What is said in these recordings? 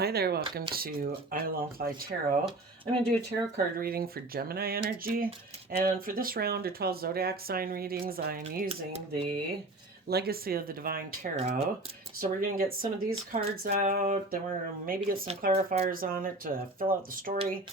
Hi there, welcome to I Love by Tarot. I'm going to do a tarot card reading for Gemini energy. And for this round of 12 zodiac sign readings, I'm using the Legacy of the Divine Tarot. So we're going to get some of these cards out, then we're going to maybe get some clarifiers on it to fill out the story.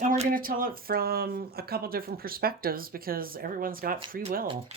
And we're going to tell it from a couple different perspectives because everyone's got free will.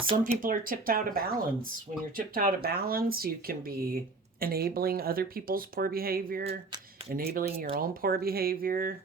Some people are tipped out of balance. When you're tipped out of balance, you can be enabling other people's poor behavior, enabling your own poor behavior,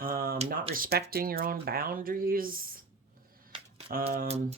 not respecting your own boundaries. Um,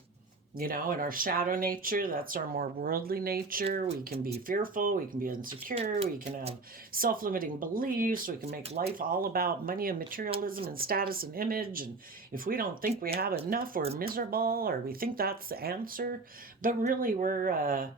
in our shadow nature, that's our more worldly nature. We can be fearful, we can be insecure, we can have self limiting beliefs, we can make life all about money and materialism and status and image. And if we don't think we have enough, we're miserable, or we think that's the answer. But really, we're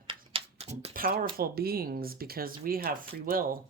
powerful beings because we have free will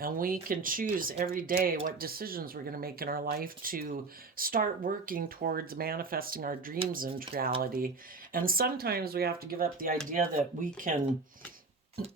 and we can choose every day what decisions we're going to make in our life to start working towards manifesting our dreams into reality. And sometimes we have to give up the idea that we can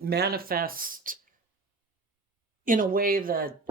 manifest in a way that,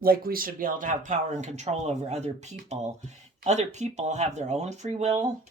like, we should be able to have power and control over other people. Other people have their own free will,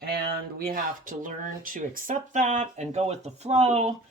and we have to learn to accept that and go with the flow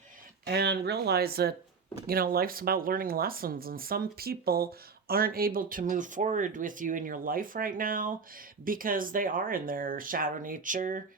and realize that, life's about learning lessons. And some people aren't able to move forward with you in your life right now because they are in their shadow nature,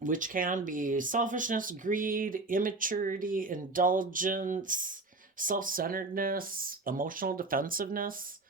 which can be selfishness, greed, immaturity, indulgence, self centeredness, emotional defensiveness.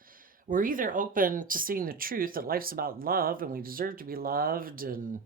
We're either open to seeing the truth that life's about love and we deserve to be loved and,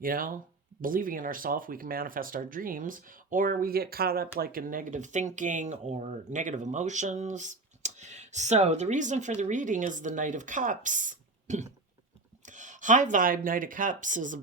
you know, believing in ourselves, we can manifest our dreams, or we get caught up like in negative thinking or negative emotions. So, the reason for the reading is the Knight of Cups. High vibe Knight of Cups is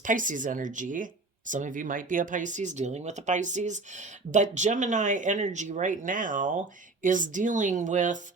Pisces energy. Some of you might be a Pisces, dealing with a Pisces, but Gemini energy right now is dealing with,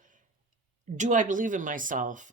do I believe in myself?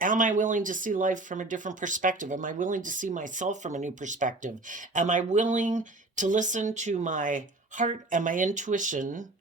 Am I willing to see life from a different perspective? Am I willing to see myself from a new perspective? Am I willing to listen to my heart and my intuition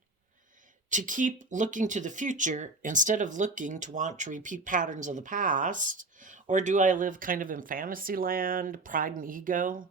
to keep looking to the future instead of looking to want to repeat patterns of the past? Or do I live kind of in fantasy land, pride and ego?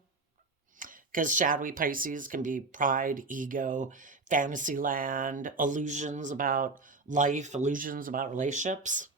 Because shadowy Pisces can be pride, ego, fantasy land, illusions about life, illusions about relationships.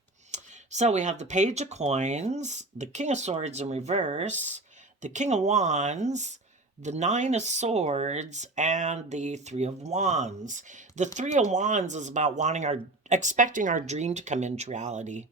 So we have the Page of Coins, the King of Swords in reverse, the King of Wands, the Nine of Swords, and the Three of Wands. The Three of Wands is about expecting our dream to come into reality.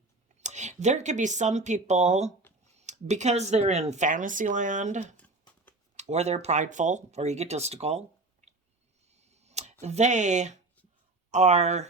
There could be some people, because they're in fantasy land, or they're prideful or egotistical, they are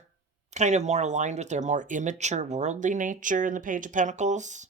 kind of more aligned with their more immature worldly nature in the Page of Pentacles.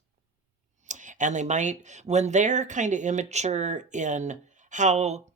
And they might, when they're kind of immature in how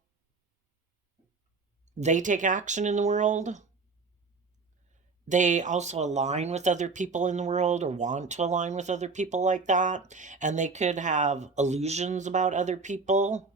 they take action in the world, they also align with other people in the world or want to align with other people like that. And they could have illusions about other people.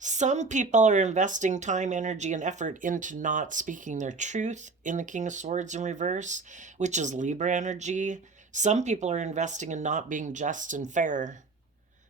Some people are investing time, energy, and effort into not speaking their truth in the King of Swords in reverse, which is Libra energy. Some people are investing in not being just and fair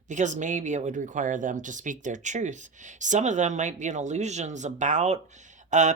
because maybe it would require them to speak their truth. Some of them might be in illusions about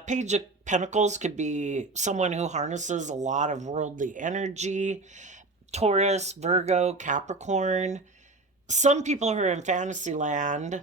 Page of Pentacles could be someone who harnesses a lot of worldly energy. Taurus, Virgo, Capricorn. Some people who are in fantasy land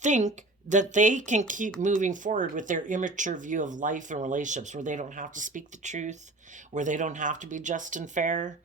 think that they can keep moving forward with their immature view of life and relationships where they don't have to speak the truth, where they don't have to be just and fair.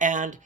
And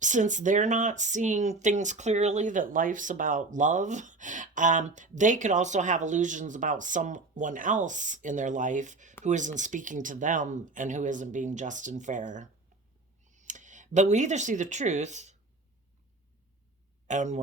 since they're not seeing things clearly that life's about love, they could also have illusions about someone else in their life who isn't speaking to them and who isn't being just and fair. But we either see the truth and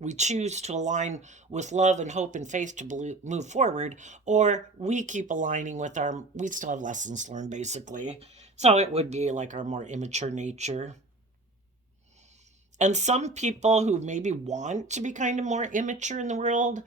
we choose to align with love and hope and faith to move forward, or we keep aligning with we still have lessons learned, basically. So it would be like our more immature nature. And some people who maybe want to be kind of more immature in the world,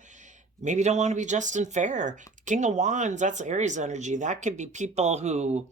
maybe don't want to be just and fair. King of Wands, that's Aries energy. That could be people who,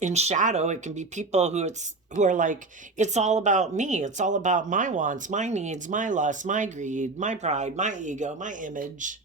in shadow, it can be people who are like, it's all about me. It's all about my wants, my needs, my lust, my greed, my pride, my ego, my image.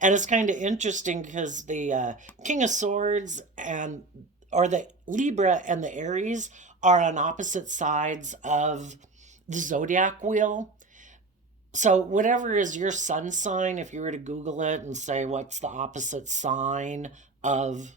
And it's kind of interesting because the King of Swords and or the Libra and the Aries are on opposite sides of the zodiac wheel. So whatever is your sun sign, if you were to Google it and say what's the opposite sign of,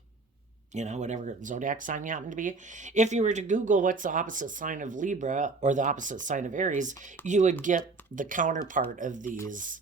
whatever zodiac sign you happen to be, if you were to Google what's the opposite sign of Libra or the opposite sign of Aries, you would get the counterpart of these.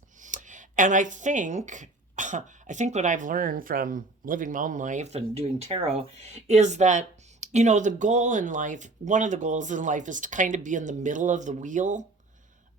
And I think what I've learned from living my own life and doing tarot is that, the goal in life, one of the goals in life is to kind of be in the middle of the wheel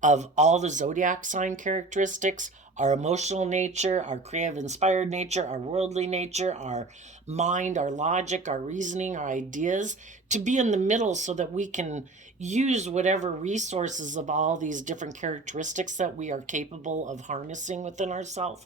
of all the zodiac sign characteristics, our emotional nature, our creative inspired nature, our worldly nature, our mind, our logic, our reasoning, our ideas, to be in the middle so that we can use whatever resources of all these different characteristics that we are capable of harnessing within ourselves.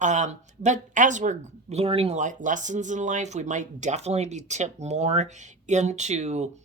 But as we're learning lessons in life, we might definitely be tipped more into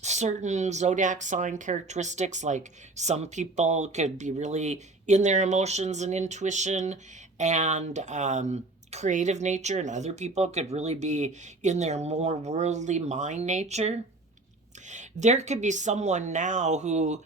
certain zodiac sign characteristics. Like some people could be really in their emotions and intuition and creative nature, and other people could really be in their more worldly mind nature. There could be someone now who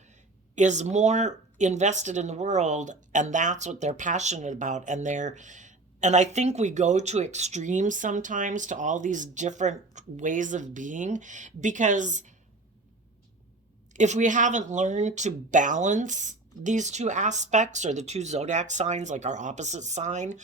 is more invested in the world, and that's what they're passionate about, and I think we go to extremes sometimes to all these different ways of being, because if we haven't learned to balance these two aspects, or the two zodiac signs, like our opposite sign,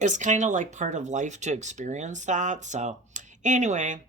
it's kind of like part of life to experience that. So, anyway,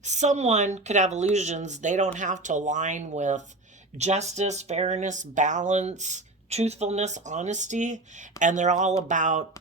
someone could have illusions they don't have to align with justice, fairness, balance, truthfulness, honesty, and they're all about,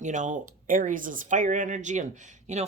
Aries is fire energy, and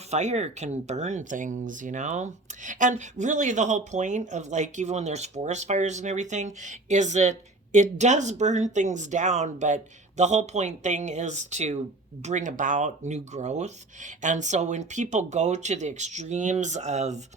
fire can burn things, and really the whole point of, like, even when there's forest fires and everything, is that it does burn things down, but the whole point thing is to bring about new growth. And so when people go to the extremes of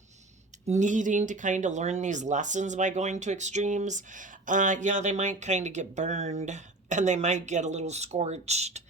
needing to kind of learn these lessons by going to extremes, yeah, they might kind of get burned, and they might get a little scorched,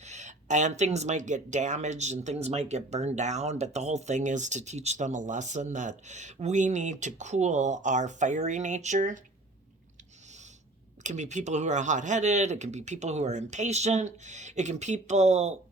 and things might get damaged, and things might get burned down. But the whole thing is to teach them a lesson that we need to cool our fiery nature. It can be people who are hot-headed, it can be people who are impatient, it can be people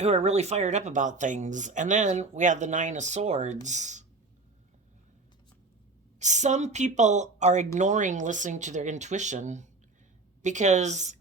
who are really fired up about things. And then we have the Nine of Swords. Some people are ignoring listening to their intuition, because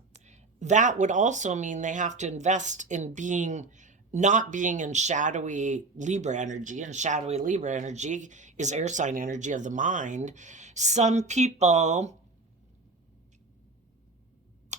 that would also mean they have to invest in not being in shadowy Libra energy. And shadowy Libra energy is air sign energy of the mind. Some people,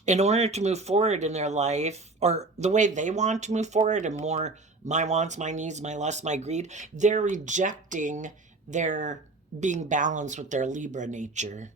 in order to move forward in their life, or the way they want to move forward, and more my wants, my needs, my lust, my greed, they're rejecting their being balanced with their Libra nature.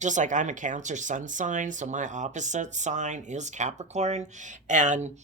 Just like I'm a Cancer sun sign, so my opposite sign is Capricorn. And,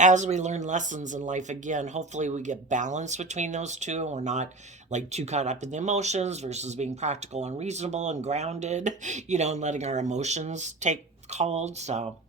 as we learn lessons in life, again, hopefully we get balance between those two, and we're not like too caught up in the emotions versus being practical and reasonable and grounded, and letting our emotions take hold. So,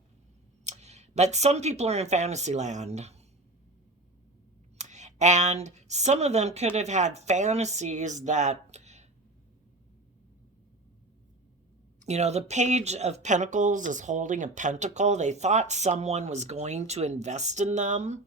but some people are in fantasy land. And some of them could have had fantasies that, the Page of Pentacles is holding a pentacle. They thought someone was going to invest in them.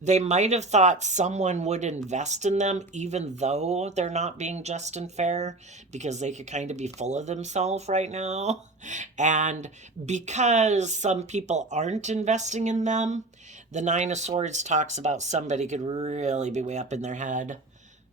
They might have thought someone would invest in them, even though they're not being just and fair, because they could kind of be full of themselves right now. And because some people aren't investing in them, the Nine of Swords talks about somebody could really be way up in their head,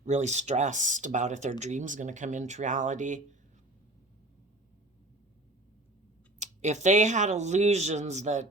really stressed about if their dream's going to come into reality. If they had illusions that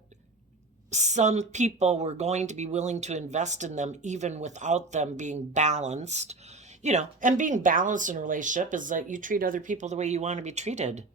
some people were going to be willing to invest in them even without them being balanced, and being balanced in a relationship is that you treat other people the way you want to be treated.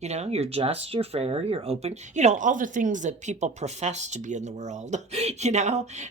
You know, you're just, you're fair, you're open, all the things that people profess to be in the world,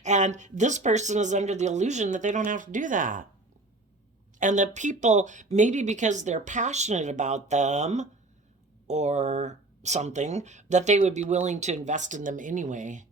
and this person is under the illusion that they don't have to do that. And that people, maybe because they're passionate about them or something, that they would be willing to invest in them anyway.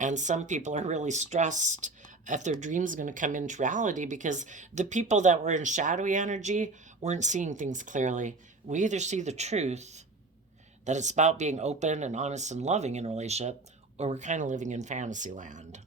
And some people are really stressed if their dream's going to come into reality because the people that were in shadowy energy weren't seeing things clearly. We either see the truth, that it's about being open and honest and loving in a relationship, or we're kind of living in fantasy land.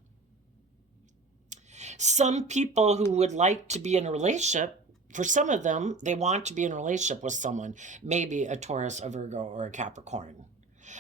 Some people who would like to be in a relationship, for some of them, they want to be in a relationship with someone, maybe a Taurus, a Virgo, or a Capricorn.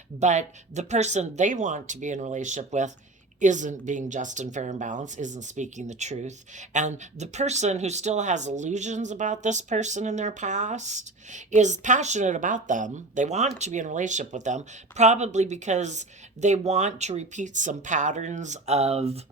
But the person they want to be in a relationship with isn't being just and fair and balanced, isn't speaking the truth. And the person who still has illusions about this person in their past is passionate about them. They want to be in a relationship with them, probably because they want to repeat some patterns of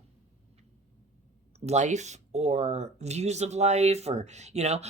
life or views of life, or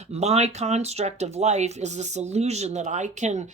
my construct of life is this illusion that I can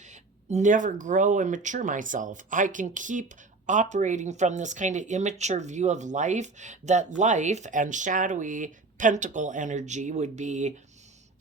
never grow and mature myself. I can keep operating from this kind of immature view of life, that life and shadowy pentacle energy would be,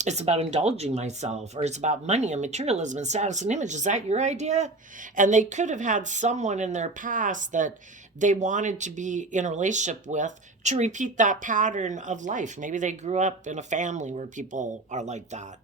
it's about indulging myself, or it's about money and materialism and status and image. Is that your idea? And they could have had someone in their past that they wanted to be in a relationship with to repeat that pattern of life. Maybe they grew up in a family where people are like that,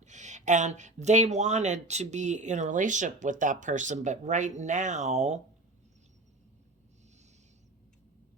and they wanted to be in a relationship with that person, but right now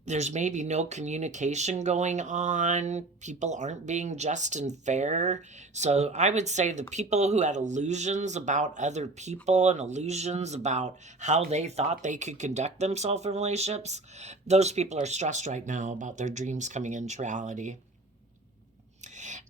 there's maybe no communication going on. People aren't being just and fair. So I would say the people who had illusions about other people and illusions about how they thought they could conduct themselves in relationships, those people are stressed right now about their dreams coming into reality.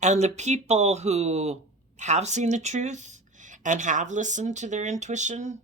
And the people who have seen the truth and have listened to their intuition,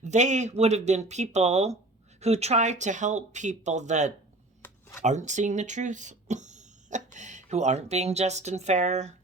they would have been people who try to help people that aren't seeing the truth, who aren't being just and fair,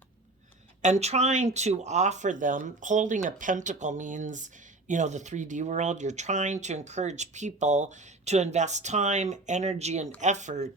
and trying to offer them. Holding a pentacle means, the 3D world. You're trying to encourage people to invest time, energy, and effort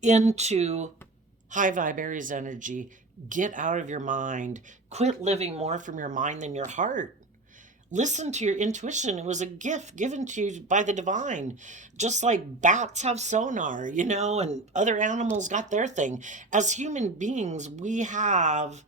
into high vibe Aries energy. Get out of your mind. Quit living more from your mind than your heart. Listen to your intuition. It was a gift given to you by the divine. Just like bats have sonar, and other animals got their thing. As human beings, we have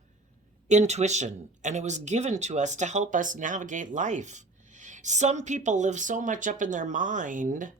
intuition, and it was given to us to help us navigate life. Some people live so much up in their mind,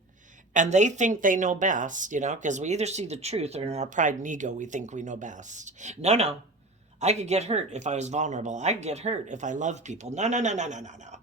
and they think they know best, because we either see the truth, or in our pride and ego, we think we know best. No, no. I could get hurt if I was vulnerable. I could get hurt if I love people. No, no, no, no, no, no, no.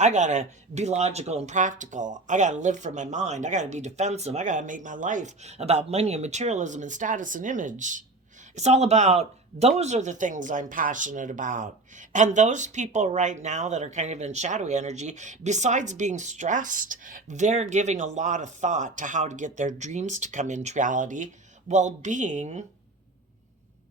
I gotta be logical and practical. I gotta live from my mind. I gotta be defensive. I gotta make my life about money and materialism and status and image. It's all about, those are the things I'm passionate about. And those people right now that are kind of in shadowy energy, besides being stressed, they're giving a lot of thought to how to get their dreams to come into reality while being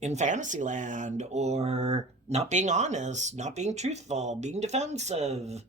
in fantasy land, or not being honest, not being truthful, being defensive,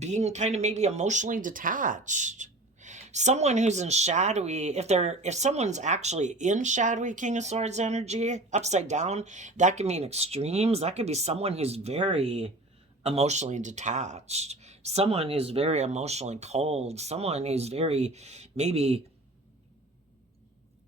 being kind of maybe emotionally detached. Someone who's in shadowy, if someone's actually in shadowy King of Swords energy upside down, that can mean extremes. That could be someone who's very emotionally detached, someone who's very emotionally cold, someone who's very maybe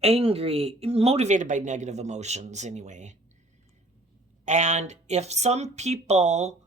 angry, motivated by negative emotions anyway. And if some people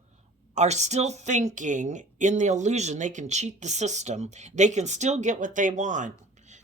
are still thinking in the illusion they can cheat the system, they can still get what they want,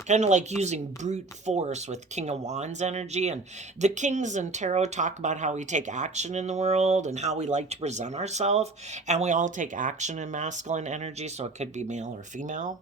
kind of like using brute force with King of Wands energy. And the kings in tarot talk about how we take action in the world and how we like to present ourselves, and we all take action in masculine energy, so it could be male or female.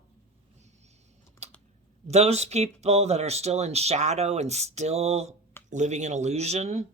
Those people that are still in shadow and still living in illusion,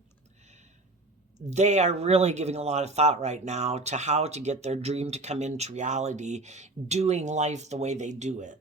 they are really giving a lot of thought right now to how to get their dream to come into reality, doing life the way they do it,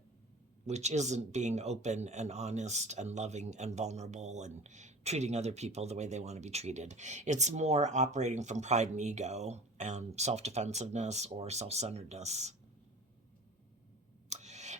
which isn't being open and honest and loving and vulnerable and treating other people the way they want to be treated. It's more operating from pride and ego and self-defensiveness or self-centeredness.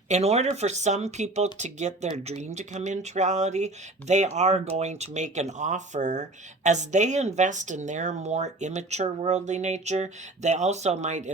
In order for some people to get their dream to come into reality, they are going to make an offer. As they invest in their more immature worldly nature, they also might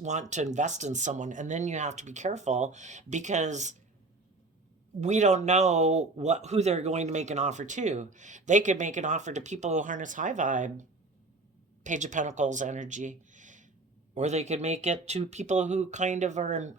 want to invest in someone. And then you have to be careful, because we don't know who they're going to make an offer to. They could make an offer to people who harness high vibe, Page of Pentacles energy, or they could make it to people who kind of are,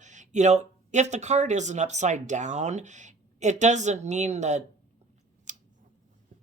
if the card isn't upside down, it doesn't mean that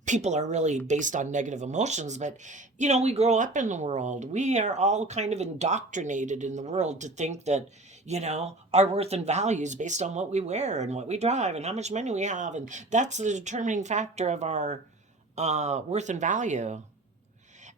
people are really based on negative emotions, but we grow up in the world. We are all kind of indoctrinated in the world to think that our worth and value is based on what we wear and what we drive and how much money we have, and that's the determining factor of our worth and value.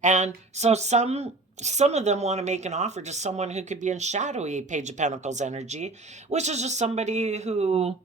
And so some of them want to make an offer to someone who could be in shadowy Page of Pentacles energy, which is just somebody who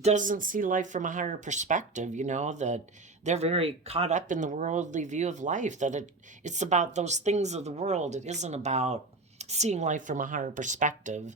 doesn't see life from a higher perspective, that they're very caught up in the worldly view of life, that it's about those things of the world. It isn't about seeing life from a higher perspective,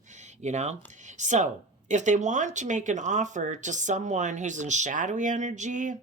So if they want to make an offer to someone who's in shadowy energy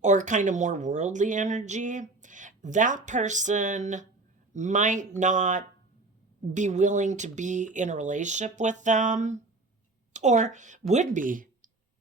or kind of more worldly energy, that person might not be willing to be in a relationship with them, or would be.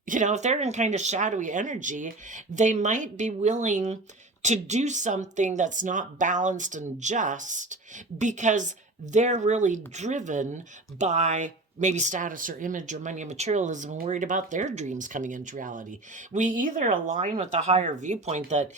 If they're in kind of shadowy energy, they might be willing to do something that's not balanced and just, because they're really driven by maybe status or image or money and materialism, and worried about their dreams coming into reality. We either align with the higher viewpoint that,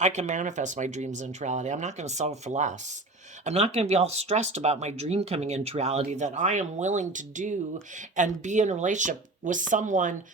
I can manifest my dreams into reality. I'm not going to settle for less. I'm not going to be all stressed about my dream coming into reality, that I am willing to do and be in a relationship with someone,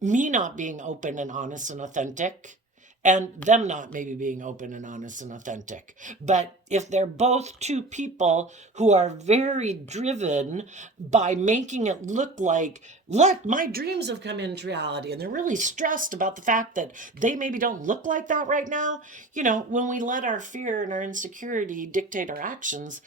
me not being open and honest and authentic, and them not maybe being open and honest and authentic. But if they're both two people who are very driven by making it look like, look, my dreams have come into reality, and they're really stressed about the fact that they maybe don't look like that right now, when we let our fear and our insecurity dictate our actions,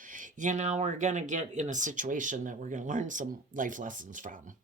we're going to get in a situation that we're going to learn some life lessons from,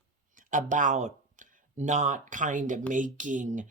about not kind of making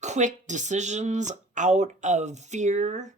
quick decisions out of fear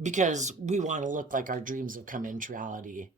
because we want to look like our dreams have come into reality.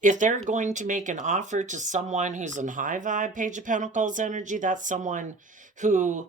If they're going to make an offer to someone who's in high vibe Page of Pentacles energy, that's someone who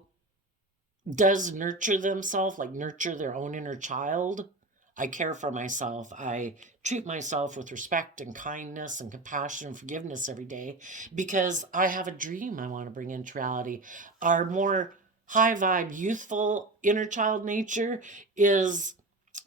does nurture themselves, like nurture their own inner child. I care for myself. I treat myself with respect and kindness and compassion and forgiveness every day, because I have a dream I want to bring into reality. Our more high vibe, youthful inner child nature is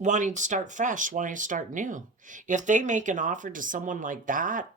wanting to start fresh, wanting to start new. If they make an offer to someone like that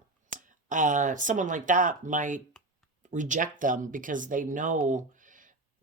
might reject them, because they know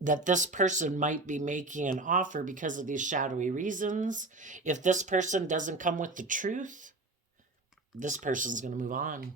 that this person might be making an offer because of these shadowy reasons. If this person doesn't come with the truth, this person's going to move on.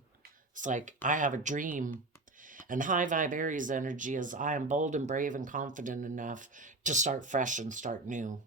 It's like, I have a dream. And high vibe Aries energy is, I am bold and brave and confident enough to start fresh and start new.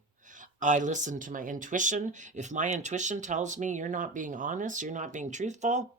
I listen to my intuition. If my intuition tells me you're not being honest, you're not being truthful,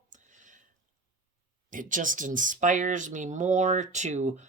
it just inspires me more to.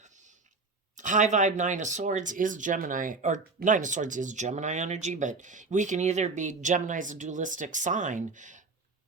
High vibe Nine of Swords is Gemini, or Nine of Swords is Gemini energy, but we can either be, Gemini's a dualistic sign.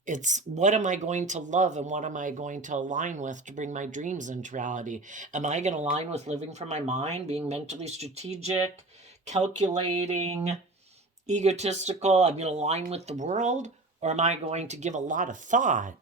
It's, what am I going to love and what am I going to align with to bring my dreams into reality? Am I going to align with living from my mind, being mentally strategic, calculating, egotistical? I'm going to align with the world, or am I going to give a lot of thought,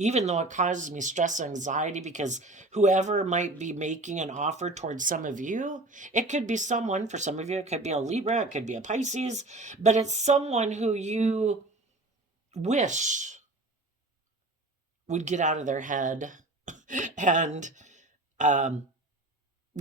even though it causes me stress and anxiety? Because whoever might be making an offer towards some of you, it could be someone, for some of you, it could be a Libra, it could be a Pisces, but it's someone who you wish would get out of their head and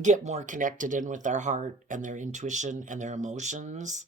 get more connected in with their heart and their intuition and their emotions.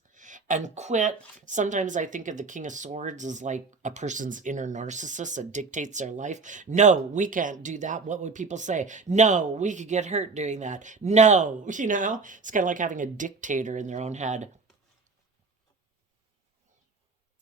and quit. Sometimes I think of the King of Swords as like a person's inner narcissist that dictates their life. No, we can't do that. What would people say? No, we could get hurt doing that. No, it's kind of like having a dictator in their own head.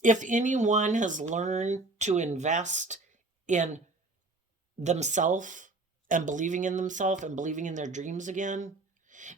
If anyone has learned to invest in themselves and believing in themselves and believing in their dreams again,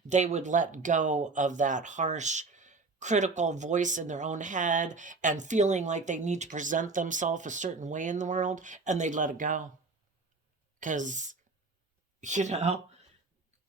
they would let go of that harsh critical voice in their own head and feeling like they need to present themselves a certain way in the world, and they'd let it go. Because, you know,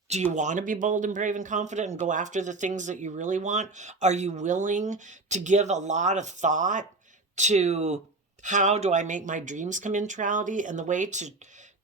do you want to be bold and brave and confident and go after the things that you really want? Are you willing to give a lot of thought to how do I make my dreams come into reality? And the way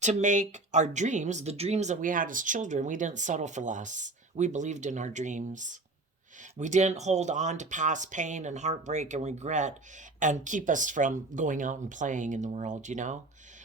to make our dreams, the dreams that we had as children, we didn't settle for less. We believed in our dreams. We didn't hold on to past pain and heartbreak and regret and keep us from going out and playing in the world.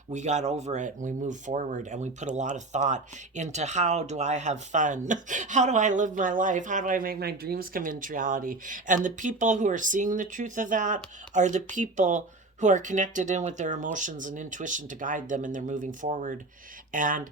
We got over it and we moved forward and we put a lot of thought into how do I have fun? How do I live my life? How do I make my dreams come into reality? And the people who are seeing the truth of that are the people who are connected in with their emotions and intuition to guide them, and they're moving forward. And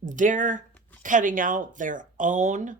they're cutting out their own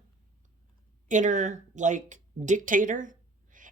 inner like dictator,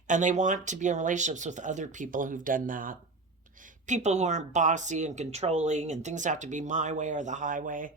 and they want to be in relationships with other people who've done that. People who aren't bossy and controlling and things have to be my way or the highway.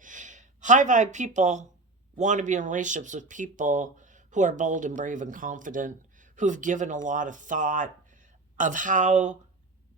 High vibe people want to be in relationships with people who are bold and brave and confident, who've given a lot of thought of how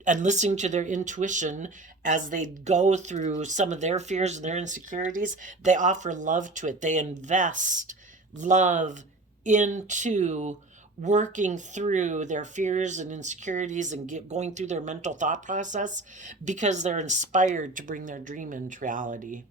and listening to their intuition as they go through some of their fears and their insecurities. They offer love to it. They invest love into working through their fears and insecurities and going through their mental thought process because they're inspired to bring their dream into reality.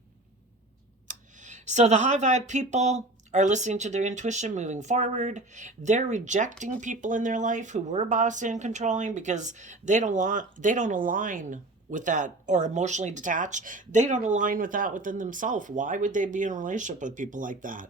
So the high vibe people are listening to their intuition, moving forward. They're rejecting people in their life who were bossy and controlling because they don't align with that, or emotionally detached. They don't align with that within themselves. Why would they be in a relationship with people like that?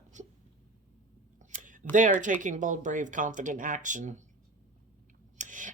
They are taking bold, brave, confident action.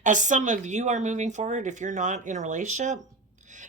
As some of you are moving forward, if you're not in a relationship,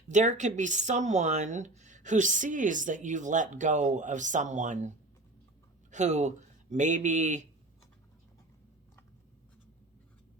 there could be someone who sees that you've let go of someone who maybe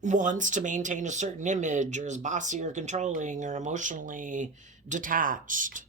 wants to maintain a certain image or is bossy or controlling or emotionally detached.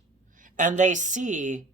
And they see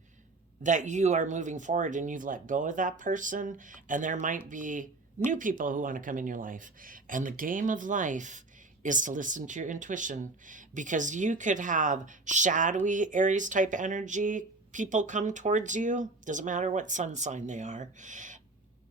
that you are moving forward and you've let go of that person, and there might be new people who want to come in your life. And the game of life is to listen to your intuition, because you could have shadowy Aries type energy people come towards you. Doesn't matter what sun sign they are.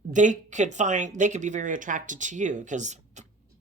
They could be very attracted to you, because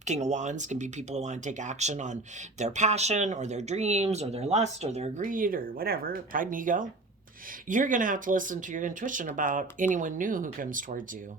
King of Wands can be people who want to take action on their passion or their dreams or their lust or their greed or whatever, pride and ego. You're going to have to listen to your intuition about anyone new who comes towards you.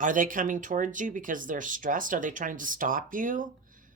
Are they coming towards you because they're stressed? Are they trying to stop you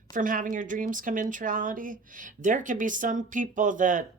from having your dreams come into reality? There could be some people that,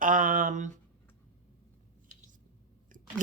there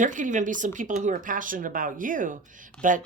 could even be some people who are passionate about you, but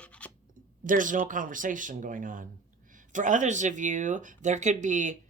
there's no conversation going on. For others of you, there could be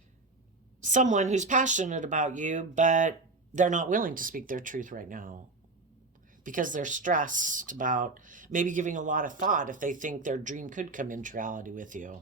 someone who's passionate about you, but they're not willing to speak their truth right now because they're stressed about maybe giving a lot of thought if they think their dream could come into reality with you.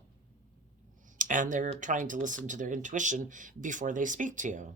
And they're trying to listen to their intuition before they speak to you.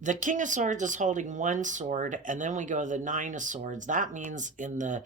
The King of Swords is holding one sword, and then we go to the Nine of Swords. That means in the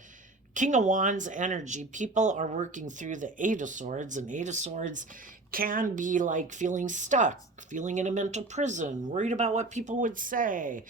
King of Wands energy, people are working through the Eight of Swords, and Eight of Swords can be like feeling stuck, feeling in a mental prison, worried about what people would say,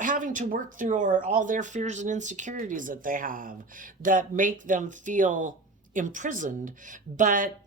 having to work through all their fears and insecurities that they have that make them feel imprisoned. But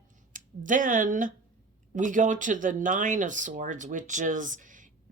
then we go to the Nine of Swords, which is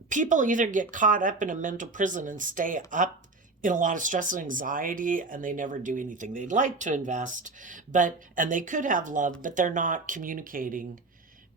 people either get caught up in a mental prison and stay up in a lot of stress and anxiety, and they never do anything. They'd like to invest, and they could have love, but they're not communicating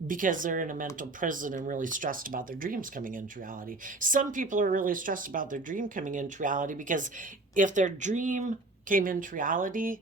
because they're in a mental prison and really stressed about their dreams coming into reality. Some people are really stressed about their dream coming into reality because if their dream came into reality,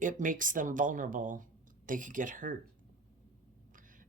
it makes them vulnerable. They could get hurt.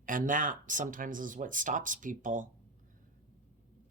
And that sometimes is what stops people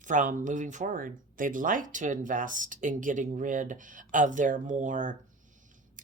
from moving forward. They'd like to invest in getting rid of their more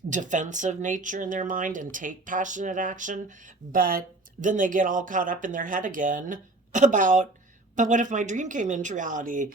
defensive nature in their mind and take passionate action, but then they get all caught up in their head again about, but what if my dream came into reality?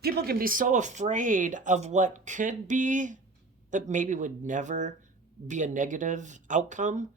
People can be so afraid of what could be that maybe would never be a negative outcome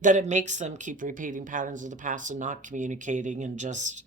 that it makes them keep repeating patterns of the past and not communicating and just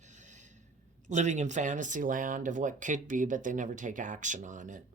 living in fantasy land of what could be, but they never take action on it.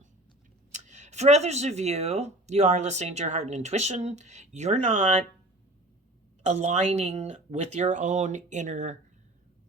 For others of you, you are listening to your heart and intuition. You're not aligning with your own inner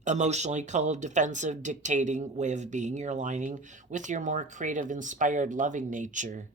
emotionally cold, defensive, dictating way of being. You're aligning with your more creative, inspired, loving nature.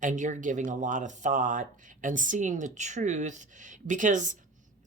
And you're giving a lot of thought and seeing the truth, because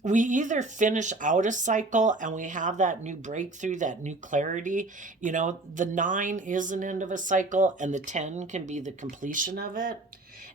we either finish out a cycle and we have that new breakthrough, that new clarity. The 9 is an end of a cycle and the 10 can be the completion of it.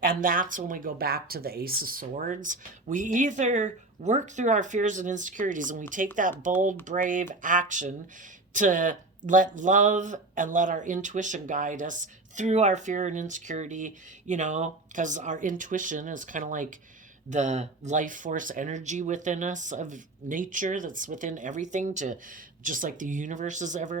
And that's when we go back to the Ace of Swords. We either work through our fears and insecurities and we take that bold, brave action to let love and let our intuition guide us through our fear and insecurity, because our intuition is kind of like the life force energy within us of nature that's within everything, to just like the universe is ever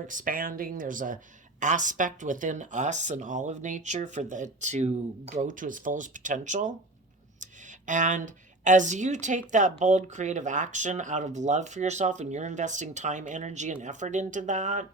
expanding. There's a aspect within us and all of nature for that to grow to its fullest potential. And as you take that bold creative action out of love for yourself and you're investing time, energy, and effort into that,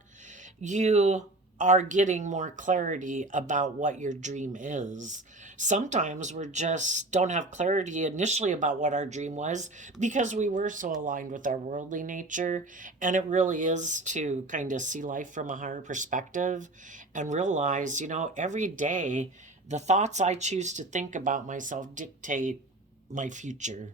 you are getting more clarity about what your dream is. Sometimes we just don't have clarity initially about what our dream was because we were so aligned with our worldly nature. And it really is to kind of see life from a higher perspective and realize, every day, the thoughts I choose to think about myself dictate my future,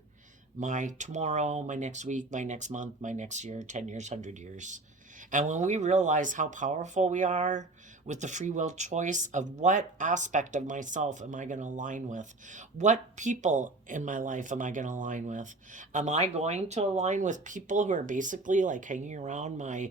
my tomorrow, my next week, my next month, my next year, 10 years, 100 years. And when we realize how powerful we are with the free will choice of what aspect of myself am I going to align with? What people in my life am I going to align with? Am I going to align with people who are basically like hanging around my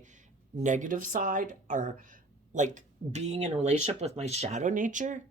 negative side, or like being in a relationship with my shadow nature?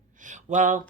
Well,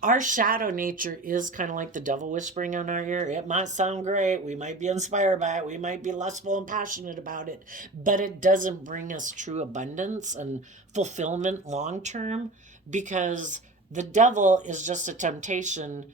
our shadow nature is kind of like the devil whispering in our ear. It might sound great. We might be inspired by it. We might be lustful and passionate about it. But it doesn't bring us true abundance and fulfillment long term, because the devil is just a temptation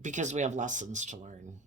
because we have lessons to learn.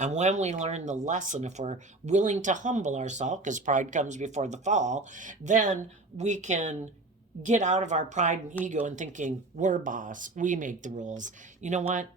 And when we learn the lesson, if we're willing to humble ourselves, because pride comes before the fall, then we can get out of our pride and ego and thinking we're boss, we make the rules. You know what?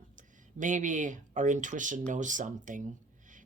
Maybe our intuition knows something.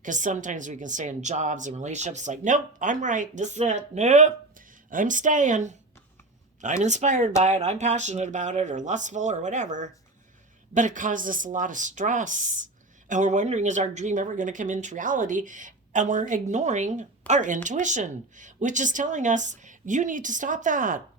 Because sometimes we can stay in jobs and relationships like, nope, I'm right. This is it. Nope, I'm staying. I'm inspired by it. I'm passionate about it, or lustful, or whatever. But it causes us a lot of stress. And we're wondering, is our dream ever going to come into reality? And we're ignoring our intuition, which is telling us, you need to stop that.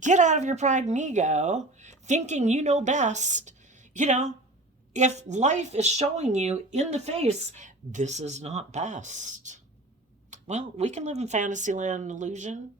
Get out of your pride and ego, thinking you know best. If life is showing you in the face, this is not best. Well, we can live in fantasy land and illusion,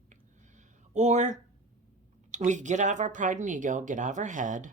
or we could get out of our pride and ego, get out of our head.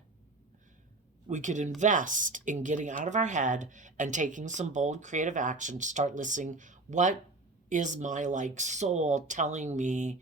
We could invest in getting out of our head and taking some bold creative action to start listening. What is my soul telling me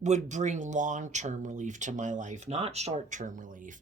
would bring long-term relief to my life, not short-term relief.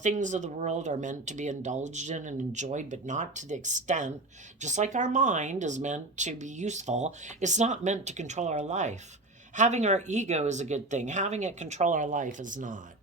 Things of the world are meant to be indulged in and enjoyed, but not to the extent, just like our mind is meant to be useful, it's not meant to control our life. Having our ego is a good thing. Having it control our life is not.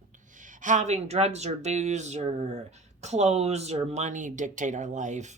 Having drugs or booze or clothes or money dictate our life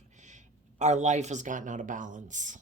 has gotten out of balance.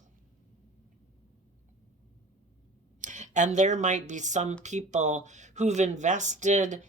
And there might be some people who've invested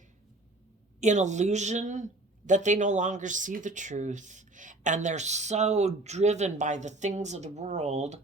in illusion that they no longer see the truth. And they're so driven by the things of the world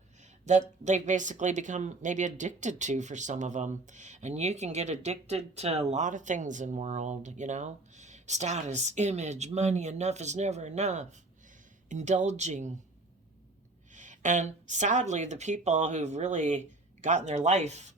that they've basically become maybe addicted to, for some of them. And you can get addicted to a lot of things in the world, status, image, money, enough is never enough, indulging. And sadly, the people who've really gotten their life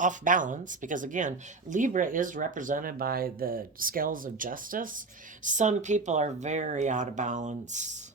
off balance, because again, Libra is represented by the scales of justice. Some people are very out of balance.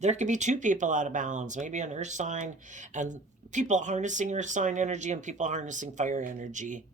There could be two people out of balance, maybe an earth sign and people harnessing earth sign energy and people harnessing fire energy.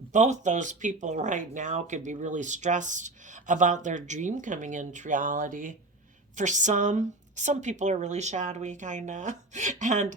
Both those people right now could be really stressed about their dream coming into reality. For some people are really shadowy, kind of. And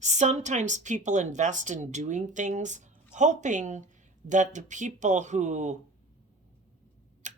sometimes people invest in doing things hoping that the people who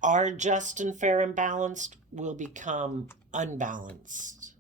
are just and fair and balanced will become unbalanced.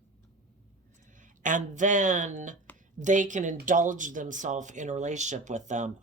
And then they can indulge themselves in a relationship with them.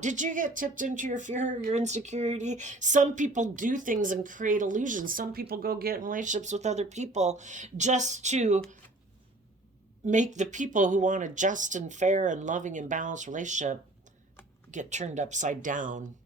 Did you get tipped into your fear, your insecurity? Some people do things and create illusions. Some people go get in relationships with other people just to make the people who want a just and fair and loving and balanced relationship get turned upside down.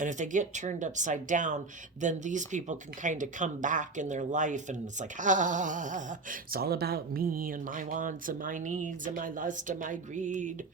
And if they get turned upside down, then these people can kind of come back in their life and it's like, it's all about me and my wants and my needs and my lust and my greed.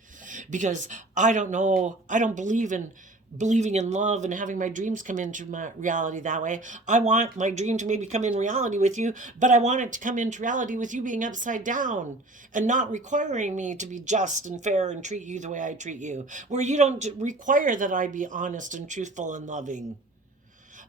Because I don't know, I don't believe in believing in love and having my dreams come into my reality that way. I want my dream to maybe come in reality with you, but I want it to come into reality with you being upside down and not requiring me to be just and fair and treat you the way I treat you, where you don't require that I be honest and truthful and loving.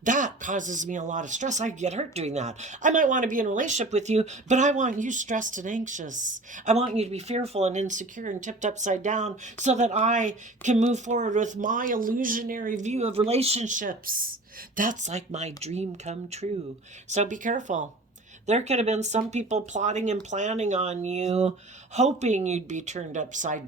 That causes me a lot of stress. I get hurt doing that. I might want to be in a relationship with you, but I want you stressed and anxious. I want you to be fearful and insecure and tipped upside down so that I can move forward with my illusionary view of relationships. That's like my dream come true. So be careful. There could have been some people plotting and planning on you, hoping you'd be turned upside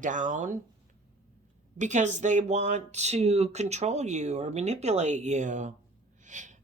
down because they want to control you or manipulate you.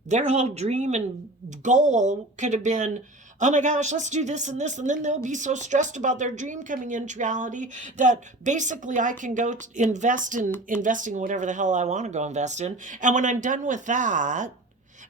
Their whole dream and goal could have been, oh my gosh, let's do this and this. And then they'll be so stressed about their dream coming into reality that basically I can go investing in whatever the hell I want to go invest in. And when I'm done with that,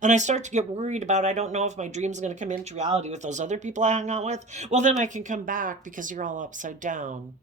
and I start to get worried about, I don't know if my dream's going to come into reality with those other people I hung out with, well, then I can come back because you're all upside down.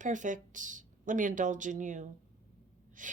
Perfect. Let me indulge in you.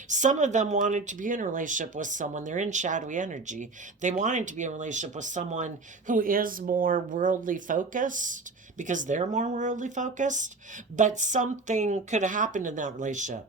Some of them wanted to be in a relationship with someone, they're in shadowy energy. They wanted to be in a relationship with someone who is more worldly focused because they're more worldly focused, but something could have happened in that relationship.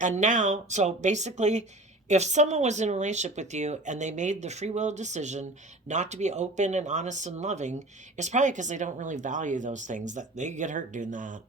And now, so basically, if someone was in a relationship with you and they made the free will decision not to be open and honest and loving, it's probably because they don't really value those things, that they get hurt doing that.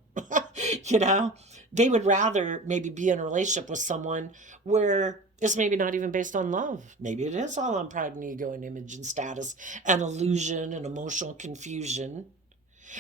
you know, they would rather maybe be in a relationship with someone where it's maybe not even based on love. Maybe it is all on pride and ego and image and status and illusion and emotional confusion.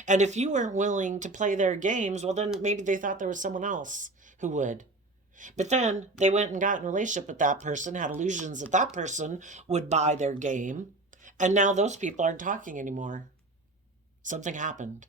And if you weren't willing to play their games, well, then maybe they thought there was someone else who would. But then they went and got in a relationship with that person, had illusions that that person would buy their game. And now those people aren't talking anymore. Something happened.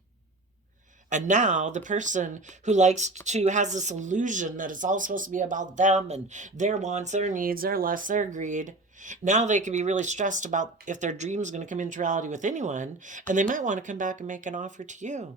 And now the person who likes to has this illusion that it's all supposed to be about them and their wants, their needs, their lusts, their greed. Now they can be really stressed about if their dream's going to come into reality with anyone, and they might want to come back and make an offer to you.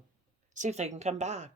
See if they can come back.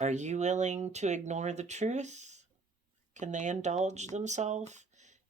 Are you willing to ignore the truth? Can they indulge themselves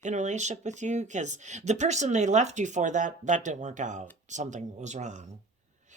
in a relationship with you? Because the person they left you for, that didn't work out. Something was wrong.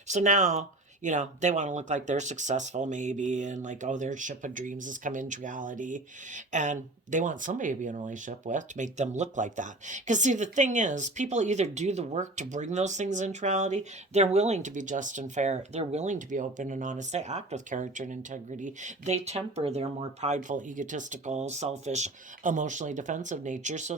So now, they want to look like they're successful maybe and like, oh, their ship of dreams has come into reality. And they want somebody to be in a relationship with to make them look like that. Because see, the thing is, people either do the work to bring those things into reality, they're willing to be just and fair, they're willing to be open and honest, they act with character and integrity, they temper their more prideful, egotistical, selfish, emotionally defensive nature so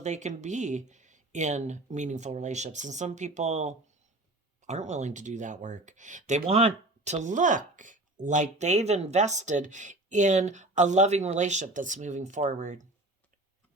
they can be in meaningful relationships. And some people aren't willing to do that work. They want to look like they've invested in a loving relationship that's moving forward,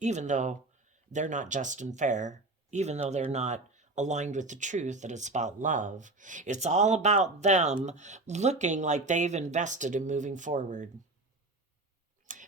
even though they're not just and fair, even though they're not aligned with the truth that it's about love. It's all about them looking like they've invested in moving forward.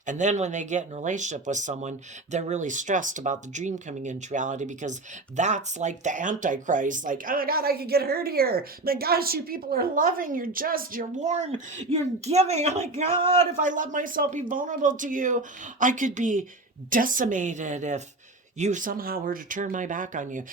And then when they get in a relationship with someone, they're really stressed about the dream coming into reality, because that's like the Antichrist. Like, oh my God, I could get hurt here. My gosh, you people are loving. You're just, you're warm. You're giving. Oh my God, if I let myself be vulnerable to you, I could be decimated if you somehow were to turn my back on you.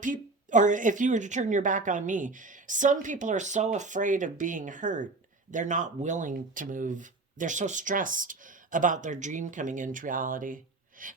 People, or if you were to turn your back on me. Some people are so afraid of being hurt, they're not willing to move. They're so stressed about their dream coming into reality.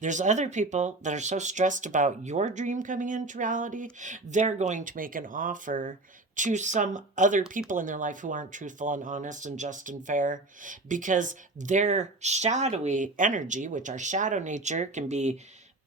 There's other people that are so stressed about your dream coming into reality, they're going to make an offer to some other people in their life who aren't truthful and honest and just and fair, because their shadowy energy, which our shadow nature can be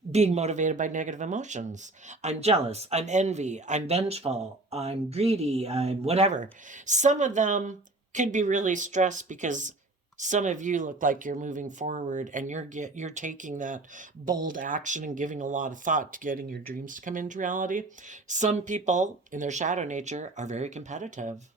being motivated by negative emotions. I'm jealous, I'm envy, I'm vengeful, I'm greedy, I'm whatever. Some of them can be really stressed because some of you look like you're moving forward and you're taking that bold action and giving a lot of thought to getting your dreams to come into reality. Some people in their shadow nature are very competitive,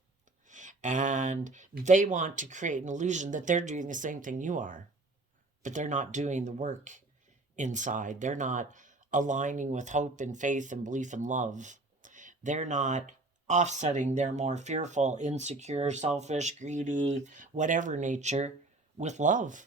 and they want to create an illusion that they're doing the same thing you are, but they're not doing the work inside. They're not aligning with hope and faith and belief and love. They're not offsetting their more fearful, insecure, selfish, greedy, whatever nature with love.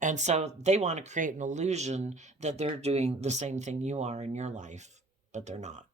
And so they want to create an illusion that they're doing the same thing you are in your life, but they're not.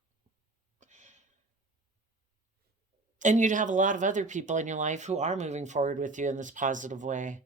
And you'd have a lot of other people in your life who are moving forward with you in this positive way.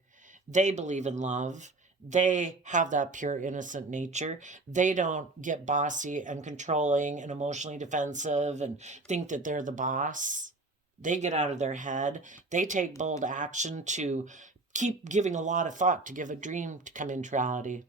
They believe in love. They have that pure, innocent nature. They don't get bossy and controlling and emotionally defensive and think that they're the boss. They get out of their head. They take bold action to keep giving a lot of thought to give a dream to come into reality.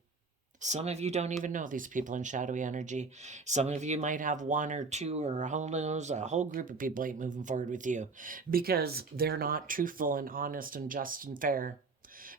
Some of you don't even know these people in shadowy energy. Some of you might have one or two, or a whole group of people ain't moving forward with you because they're not truthful and honest and just and fair.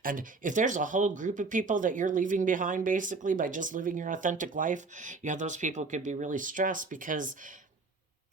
And if there's a whole group of people that you're leaving behind basically by just living your authentic life, those people could be really stressed because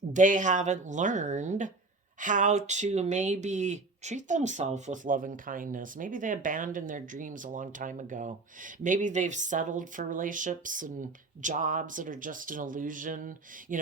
they haven't learned how to maybe treat themselves with love and kindness. Maybe they abandoned their dreams a long time ago. Maybe they've settled for relationships and jobs that are just an illusion,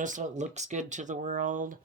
so it looks good to the world,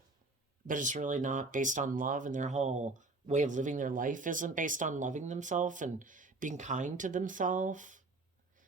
but it's really not based on love, and their whole way of living their life isn't based on loving themselves and being kind to themselves.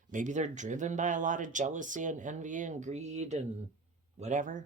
Maybe they're driven by a lot of jealousy and envy and greed and whatever.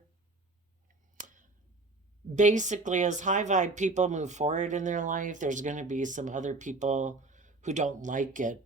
Basically, as high vibe people move forward in their life, there's going to be some other people who don't like it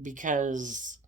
because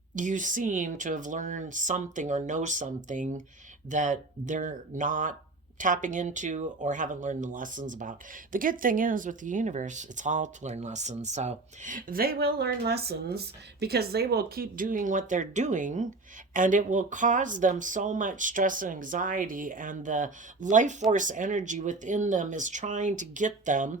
you seem to have learned something or know something that they're not tapping into or haven't learned the lessons about. The good thing is with the universe, it's all to learn lessons. So they will learn lessons because they will keep doing what they're doing, and it will cause them so much stress and anxiety, and the life force energy within them is trying to get them,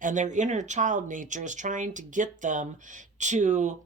and their inner child nature is trying to get them to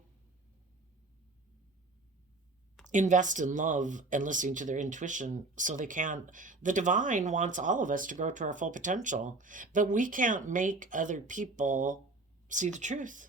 invest in love and listening to their intuition so they can. The divine wants all of us to grow to our full potential, but we can't make other people see the truth.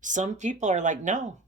Some people are like, no,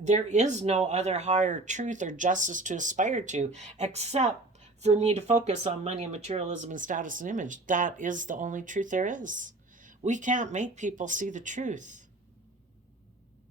there is no other higher truth or justice to aspire to except for me to focus on money and materialism and status and image. That is the only truth there is. We can't make people see the truth,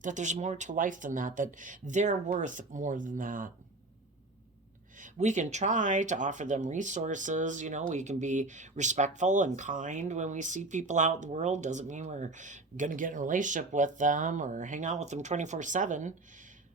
that there's more to life than that they're worth more than that. We can try to offer them resources, we can be respectful and kind when we see people out in the world. Doesn't mean we're going to get in a relationship with them or hang out with them 24/7,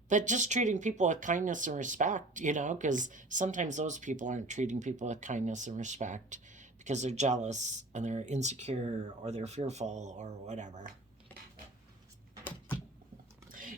but just treating people with kindness and respect, because sometimes those people aren't treating people with kindness and respect because they're jealous and they're insecure or they're fearful or whatever.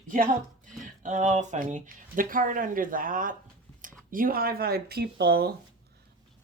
Yep. Oh, funny. The card under that, you high vibe people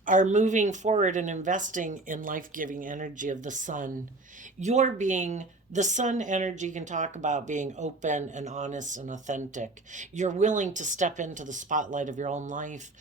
are moving forward and investing in life giving energy of the sun. You're being, the sun energy can talk about being open and honest and authentic. You're willing to step into the spotlight of your own life.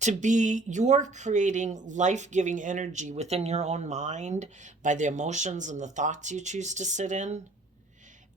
to be, you're creating life-giving energy within your own mind by the emotions and the thoughts you choose to sit in,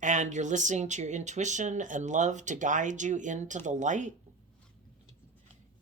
and you're listening to your intuition and love to guide you into the light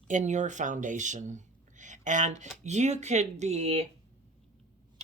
in your foundation. And you could be,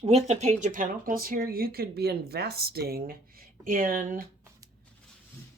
with the Page of Pentacles here, you could be investing in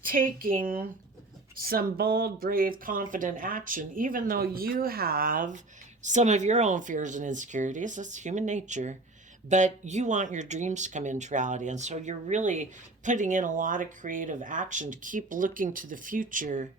taking some bold, brave, confident action, even though you have some of your own fears and insecurities. That's human nature. But you want your dreams to come into reality. And so you're really putting in a lot of creative action to keep looking to the future,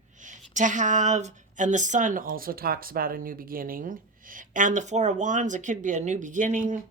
to have, and the sun also talks about a new beginning. And the Four of Wands, it could be a new beginning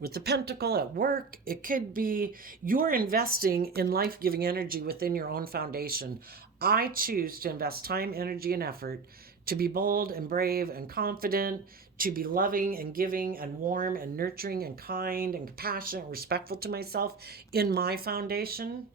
with the pentacle at work. It could be you're investing in life-giving energy within your own foundation. I choose to invest time, energy, and effort to be bold and brave and confident, to be loving and giving and warm and nurturing and kind and compassionate and respectful to myself in my foundation.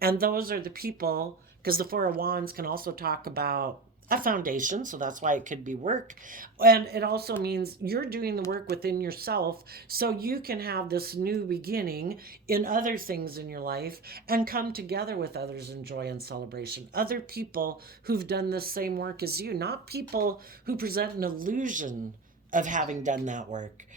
And those are the people, because the Four of Wands can also talk about a foundation, so that's why it could be work. And it also means you're doing the work within yourself so you can have this new beginning in other things in your life and come together with others in joy and celebration. Other people who've done the same work as you, not people who present an illusion of having done that work.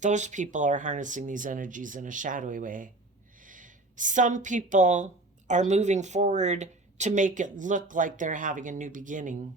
Those people are harnessing these energies in a shadowy way. Some people are moving forward to make it look like they're having a new beginning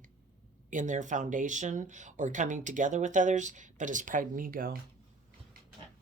in their foundation or coming together with others, but it's pride and ego.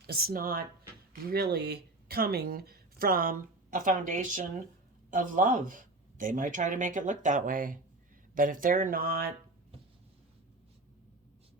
It's not really coming from a foundation of love. They might try to make it look that way, but if they're not,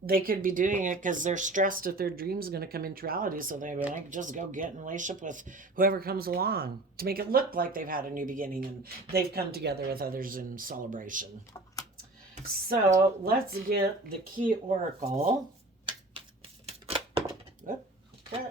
they could be doing it because they're stressed that their dream's going to come into reality, so they might just go get in a relationship with whoever comes along to make it look like they've had a new beginning and they've come together with others in celebration. So let's get the key oracle. Okay.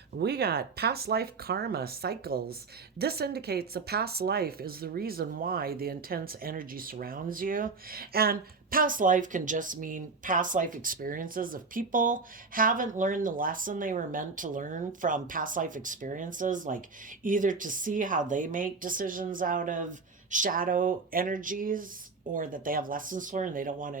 We got past life karma cycles. This indicates a past life is the reason why the intense energy surrounds you. And past life can just mean past life experiences. If people haven't learned the lesson they were meant to learn from past life experiences, like either to see how they make decisions out of shadow energies, or that they have lessons learned and they don't want to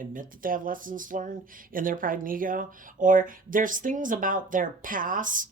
admit that they have lessons learned in their pride and ego, or there's things about their past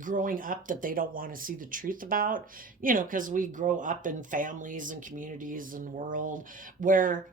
growing up that they don't want to see the truth about, because we grow up in families and communities and world where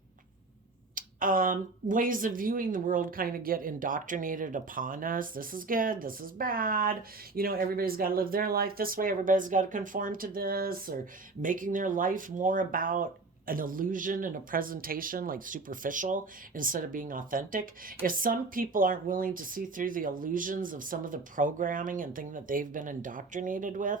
ways of viewing the world kind of get indoctrinated upon us. This is good, this is bad, everybody's got to live their life this way, everybody's got to conform to this, or making their life more about an illusion and a presentation, like superficial, instead of being authentic. If some people aren't willing to see through the illusions of some of the programming and things that they've been indoctrinated with,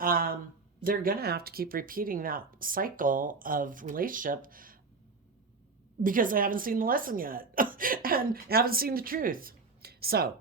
they're going to have to keep repeating that cycle of relationship because they haven't seen the lesson yet and haven't seen the truth. So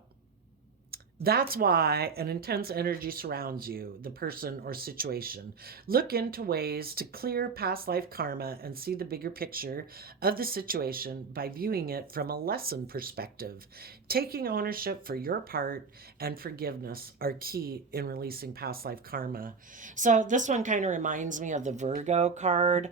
that's why an intense energy surrounds you, the person or situation. Look into ways to clear past life karma and see the bigger picture of the situation by viewing it from a lesson perspective. Taking ownership for your part and forgiveness are key in releasing past life karma. So this one kind of reminds me of the Virgo card.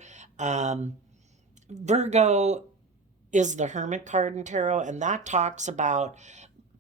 Virgo is the Hermit card in tarot, and that talks about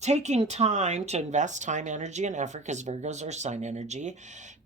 taking time to invest time, energy, and effort, because Virgos are sun energy,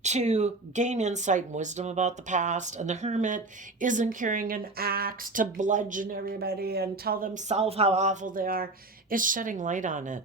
to gain insight and wisdom about the past. And the Hermit isn't carrying an axe to bludgeon everybody and tell themselves how awful they are. It's shedding light on it.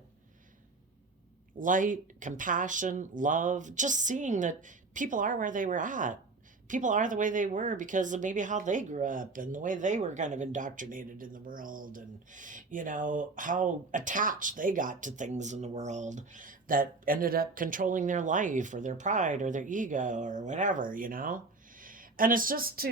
Light, compassion, love, just seeing that people are where they were at. People are the way they were because of maybe how they grew up and the way they were kind of indoctrinated in the world, and how attached they got to things in the world that ended up controlling their life or their pride or their ego or whatever. And it's just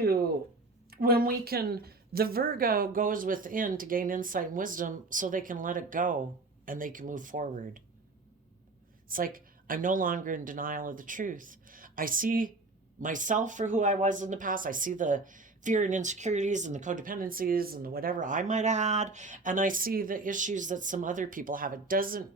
when we can, the Virgo goes within to gain insight and wisdom so they can let it go and they can move forward. It's like, I'm no longer in denial of the truth. I see myself for who I was in the past. I see the fear and insecurities and the codependencies and the whatever I might add, and I see the issues that some other people have. It doesn't,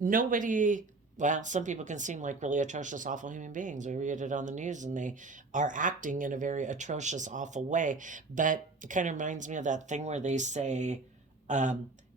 nobody, well, some people can seem like really atrocious, awful human beings. We read it on the news and they are acting in a very atrocious, awful way. But it kind of reminds me of that thing where they say,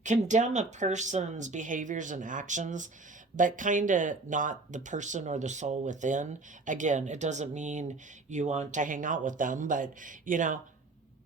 condemn a person's behaviors and actions, but kind of not the person or the soul within. Again, it doesn't mean you want to hang out with them, but you know,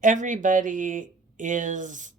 everybody is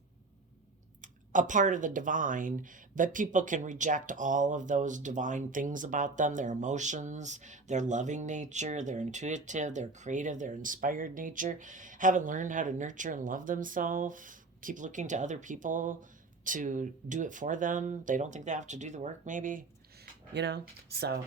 a part of the divine, but people can reject all of those divine things about them, their emotions, their loving nature, their intuitive, their creative, their inspired nature, haven't learned how to nurture and love themselves, keep looking to other people to do it for them. They don't think they have to do the work, maybe, you know? So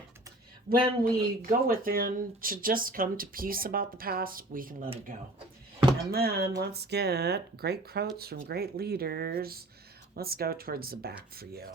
when we go within to just come to peace about the past, we can let it go. And then let's get great quotes from great leaders. Let's go towards the back for you.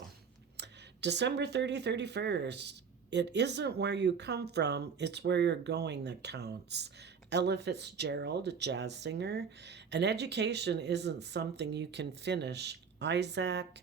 December 31st. It isn't where you come from, it's where you're going that counts. Ella Fitzgerald, a jazz singer. An education isn't something you can finish. Isaac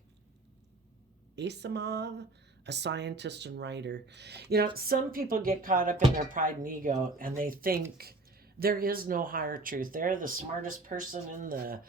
Asimov, a scientist and writer. You know, some people get caught up in their pride and ego and they think there is no higher truth. They're the smartest person in the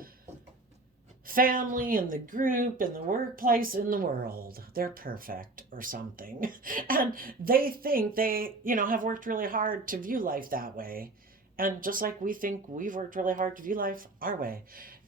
family, in the group, in the workplace, in the world. They're perfect or something. And they think they, you know, have worked really hard to view life that way. And just like we think we've worked really hard to view life our way.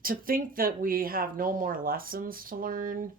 To think that we have no more lessons to learn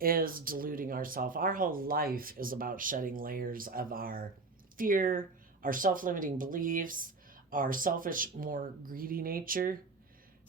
is deluding ourselves. Our whole life is about shedding layers of our fear, our self-limiting beliefs, our selfish, more greedy nature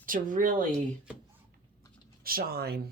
to really shine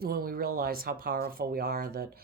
when we realize how powerful we are. That,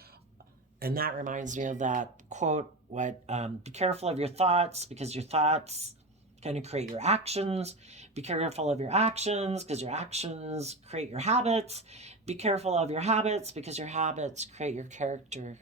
and that reminds me of that quote, be careful of your thoughts because your thoughts kind of create your actions. Be careful of your actions because your actions create your habits. Be careful of your habits because your habits create your character.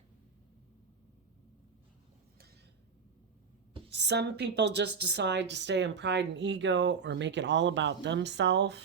Some people just decide to stay in pride and ego or make it all about themselves,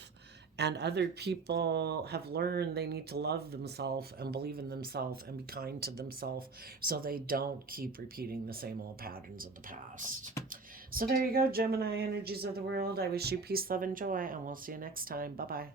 and other people have learned they need to love themselves and believe in themselves and be kind to themselves so they don't keep repeating the same old patterns of the past. So there you go, Gemini energies of the world. I wish you peace, love, and joy, and we'll see you next time. Bye-bye.